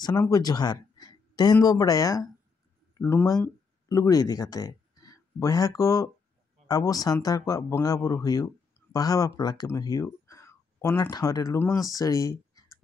सानाम को जोहार तेहन बो बड़ाया लुमंग लुगड़ी इदी काते बया को आबो सांतार को बंगा बुरु हुयु बाहा बापला कमी हुयु ओना ठावरे लुमंग साड़ी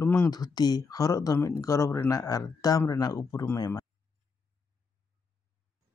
लुमंग धुती हरक दो मिद गरब रेना आर दाम रेना उपरुम एमा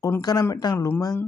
उनकाना मिदटांग लुमंग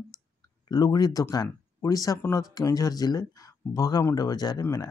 लुगड़ी दुकान उड़ीसा पनत केवंझर जिले भोगामुंडा बाजार रे मेना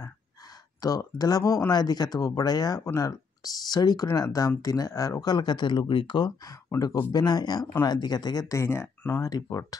तो देलाबो ओना इदी काते बो बड़ाया ओना साड़ी कोरेना दाम तीना आर ओका लकाते लुगड़ी को ओंडे को बनाया ओना इदी काते के तेहना नोआ रिपोर्ट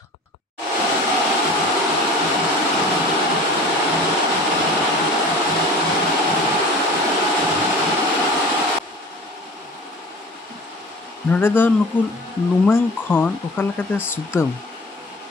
नोडे दो नुकु लुमंग खन ओका लकाते सुतम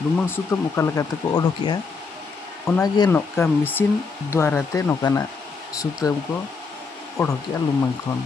लुमंग सुतम ओका लकाते को ओडोकिया ओनागे नोका मशीन द्वारा ते नोकाना सुतम को ओडोकिया लुमंग खन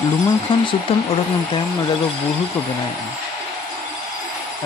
लुमंग खन सुतम ओडोकन तायम नोडे दो बुहु को बनाया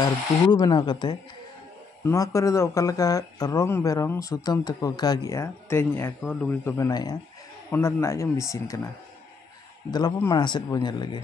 और बुहु बनाव कते नोआ करे दो ओकालका रंग बेरंग सुतम तको गागिया तेनिया को लुगड़ी को बनाया ओना रना गे मिसिन कना दलापो मासेट बो नेल लगे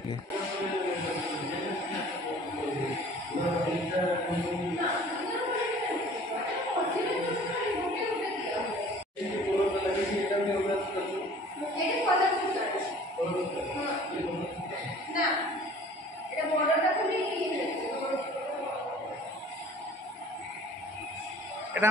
एटा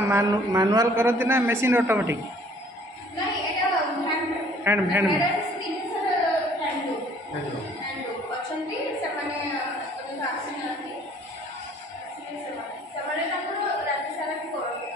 मैनुअल करती ना मशीन ऑटोमेटिक नहीं एटा हैंड हैंड स्क्रीन अछंती से माने आसन आती से माने रात सारा की करते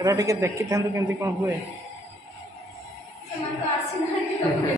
एटा टिके देखि थांतु केंति कोन हुए से माने तो आसन आती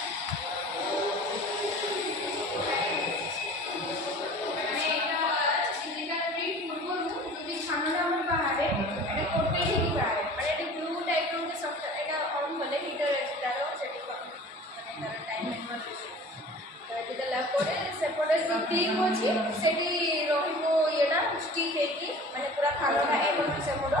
ठीक होची सेठी रहिबो येडा स्टिक हेकी माने पूरा खाना एबो सेपडो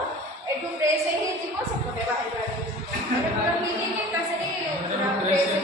एटु प्रेस हे जीवो सेपडे बाहर बाहर माने पूरा ठीक हे कासरी पूरा प्रेस हे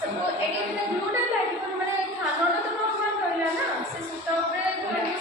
सब एटी ने ग्लूडा लागिबो माने खाना तो नॉर्मल रहला ना से सुता ऊपर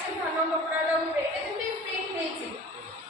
से खाना कपड़ा ला ऊपर एते प्रिंट हेची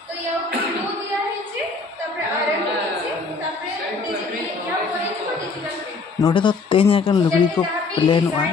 तो या ग्लू दिया हेची तबरे आयरन हेची तबरे डिजिटल या करे तो डिजिटल नोडे तो तेन्या कन लुगड़ी को प्लेन वा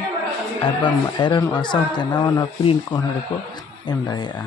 आबाम आयरन वा साउते ना प्रिंट को नोडे को एम दाड़ेया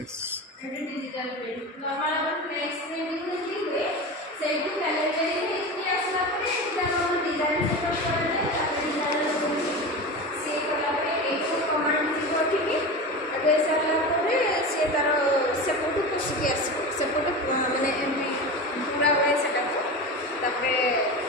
डिजिटल प्रिंट नॉर्मल अपन फ्लेक्स में भी होती है सेट टू कैलेंडर में इसकी असला पर हम डिजाइन सेटअप करते हैं डिजाइन से कला पे एक कमांड को ठीक है अगर सारा पर से तार सेपटू को सीखियास सेपटू माने एमपी पूरा वाई सेटअप तापरे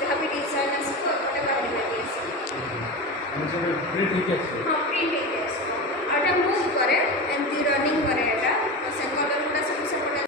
जहां भी डिजाइन है सब पता कर लेते हैं मतलब प्रिंट लिखे हां प्रिंट लिखे आटा मूव करे एमपी रनिंग करे एटा से कलर पूरा सब सेपटू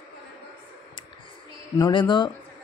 नोडे दो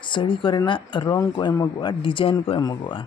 साड़ी कोरेना रंग को एमगुआ डिजाइन को एमगुआ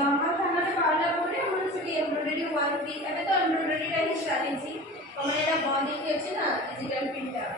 नॉर्मल खाना रे पावला परे हम से एम्ब्रॉयडरी वर्क भी एबे तो एम्ब्रॉयडरी का ही स्टार्टिंग सी तो एटा बंदी के अच्छी ना डिजिटल प्रिंटर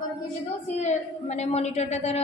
करके दो सी माने मॉनिटरटा तार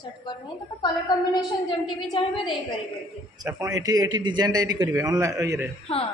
सेट करनी तो कलर कॉम्बिनेशन जेमती भी चाहिए दे परिबे कि आपण एठी डिजाइन एठी करिवे ऑनलाइन ये रे हां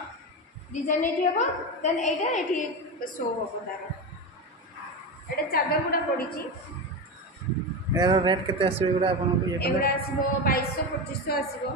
डिजाइन एठी हो देन एटा एठी शो हो तार एटा चादर गुडा पड़ी छी एरो रेट केते आसीबे गुडा आपण ये एवडा आसीबो 2200 2500 आसीबो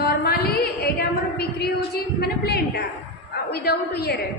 नॉर्मली एटा हमर बिक्री होची माने प्लेनटा विदाउट ये रे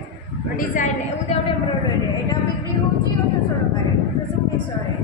डिजाइन विदाउट एम्ब्रॉयडरी एटा बिक्री होची 800 टका रे 1900 रे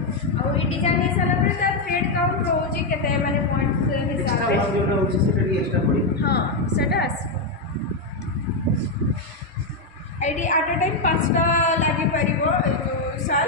और ये डिजाइन हिसाब रे ता थ्रेड काउंट रोजी केते माने पॉइंट्स हिसाब रे जोटा होची सेटा डी एक्स्ट्रा पड़ी हां सेटा आसीबो एडी एट अ टाइम 5टा लागि परिबो साल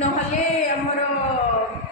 नहले हमर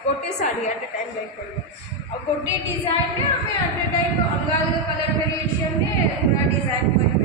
गोटे sari at a time like परिबो और गोटे डिजाइन में हमें एट अ टाइम अलग अलग कलर वेरिएशन में पूरा डिजाइन परिबे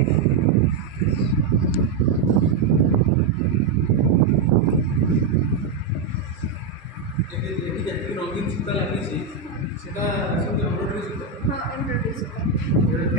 रंगीन सूता लगी सेटा सब एम्ब्रॉयडरी सूता हां एम्ब्रॉयडरी सूता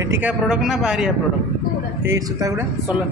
एटिका प्रोडक्ट ना बाहरिया प्रोडक्ट पूरा ए सूता गुडा कलर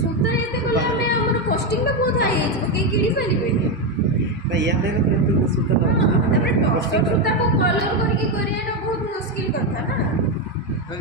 सूता एते गले हमें हमर कॉस्टिंग में बहुत हाई है के किडी परिबे ना या दे तो सूता तबरे टॉप सूता को कलर करके करियाटा बहुत मुश्किल कथा ना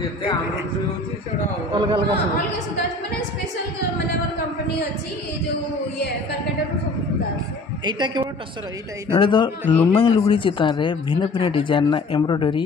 जेते एम्ब्रॉयडरी होची सेटा अलग अलग अलग सूता माने स्पेशल माने हमर कंपनी अछि ए जो ये कलकत्ता रो सब सूता আছে एटा केवल टसर एटा तो लुमंग लुगड़ी चितान रे भिन्न भिन्न डिजाइन ना एम्ब्रॉयडरी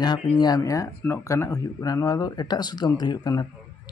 जहां पे नियामया नोकना हुयुकना नवा दो एटा सुतम ते हुयुकना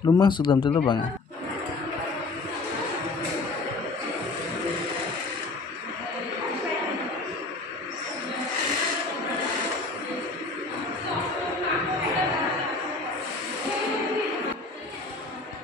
लुमंग सुतम ते दो बांगा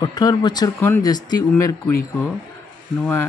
अठारह बछर खन जस्ती उमेर कुड़ी को नवा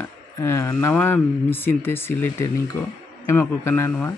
नवा मशीन ते सिलाई ट्रेनिंग को एमा को कना नवा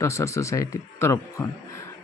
टसर सोसाइटी तरफ खन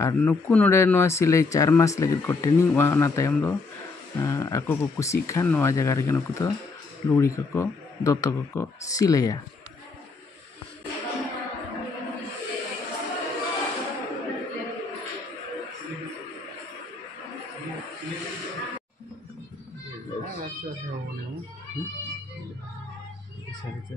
और नुकु नोडे नवा सिलाई 4 मास लगे को ट्रेनिंग वा ना तायम दो आको को कुसी खान नवा जगह रे नुकु तो लुड़ी को दत्त को सिलाया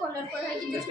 कलर पढ़ाई की जस्ट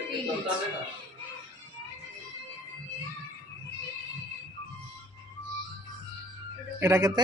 एटा केते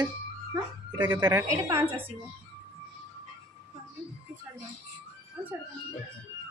हां एटा केते रेट एटा 5 आसीबो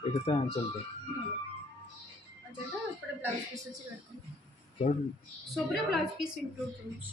एटा ता आंचल पे अच्छा पड़े ब्लाउज पीस अछि करते सोब्रे ब्लाउज पीस इंक्लूड करूछ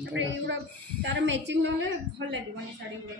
तबरे एउडा तार मैचिंग नले भल लागि बने साड़ी गुडा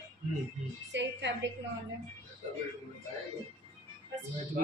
से फैब्रिक नले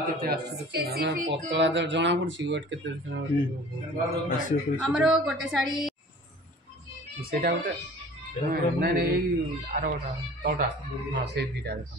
केते आसी ना पतला दर जणा पड़सी वेट केते हमरो गोटे साड़ी सेटा उते नहीं नहीं आरो तोटा हां से दीटा देखो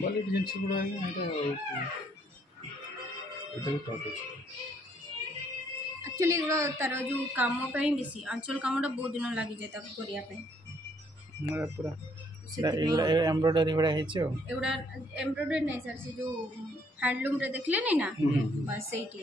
क्वालिटी जिनस गुडा एटा भी टॉप है एक्चुअली तार जो काम पे बेसी आंचल कामटा बहुत दिन लगी जाए ताको करिया पे पूरा एम्ब्रॉयडरी बड़ा है छो एवडा एम्ब्रॉयडरी नहीं सर से जो हैंडलूम रे देखले नहीं ना बस सेठी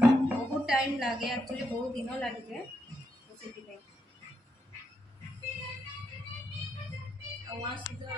बहुत टाइम लागे एक्चुअली बहुत दिन लगी जाए तो सेठी पे आवाज सुधा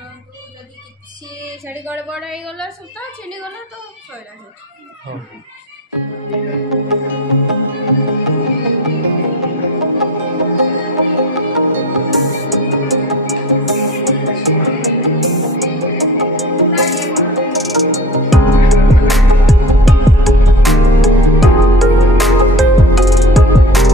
लगी किसी साड़ी गड़बड़ आई गला सुता छिनी गला तो सइला हो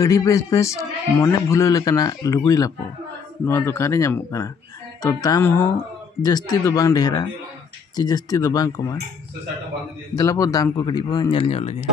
अड़ी बेस बेस मने भूल लेकना लुगड़ी लापो नवा दुकान रे नामो कना तो दाम हो जस्ती दो बांग ढेरा ची जस्ती दो बांग कमा दलापो दाम को कड़ी पो नेल नेल लगे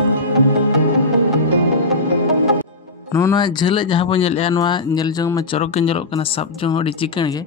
नोना झेल जहाँ बो नेले नेल जोंग में चरक के नेलोग कना साब जोंग अड़ी चिकन गे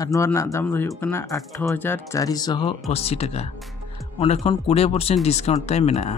और नोआ रना दाम दो हुयुग कना 8,480 टाका ओंडे खन 20% डिस्काउंट ताय मेनाआ।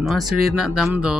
नोआ साड़ी रना दाम दो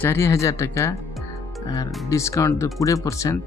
4,000 टाका और डिस्काउंट दो 20%।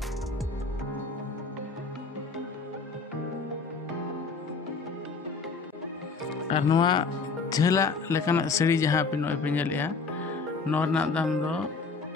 और नोआ झेला लेकाना साड़ी जहाँ पे नोए पे नेलेआ नोआ रना दाम दो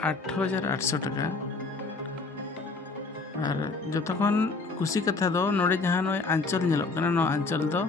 8,800 टाका और जतखन खुशी कथा दो नोडे जहाँ नोए आंचल नेलोग कना नोआ आंचल दो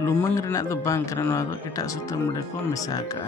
लुमंग रना दो बांग कना नोआ दो एटा सुतम मुडे को मेसा का।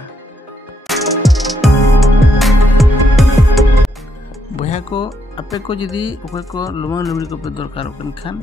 बया को आपे को जदि अखय को लुमंग लुगड़ी को पे दरकार खान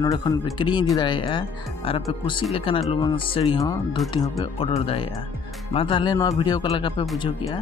नोडे खन पे किरी इदी दाड़ेया और आपे कुसी लेकाना लुमंग साड़ी हो धोती हो पे ऑर्डर दाड़ेया। मा ताहले नोआ वीडियो का लगा पे बुझो किया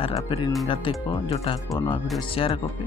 और आपे रिन गाते को जोटा को नोआ वीडियो शेयर को पे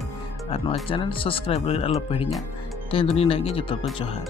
और नोआ चैनल सब्सक्राइब लगे आलो पे हिड़िया तेन दुनी नागे जतो को जोहार।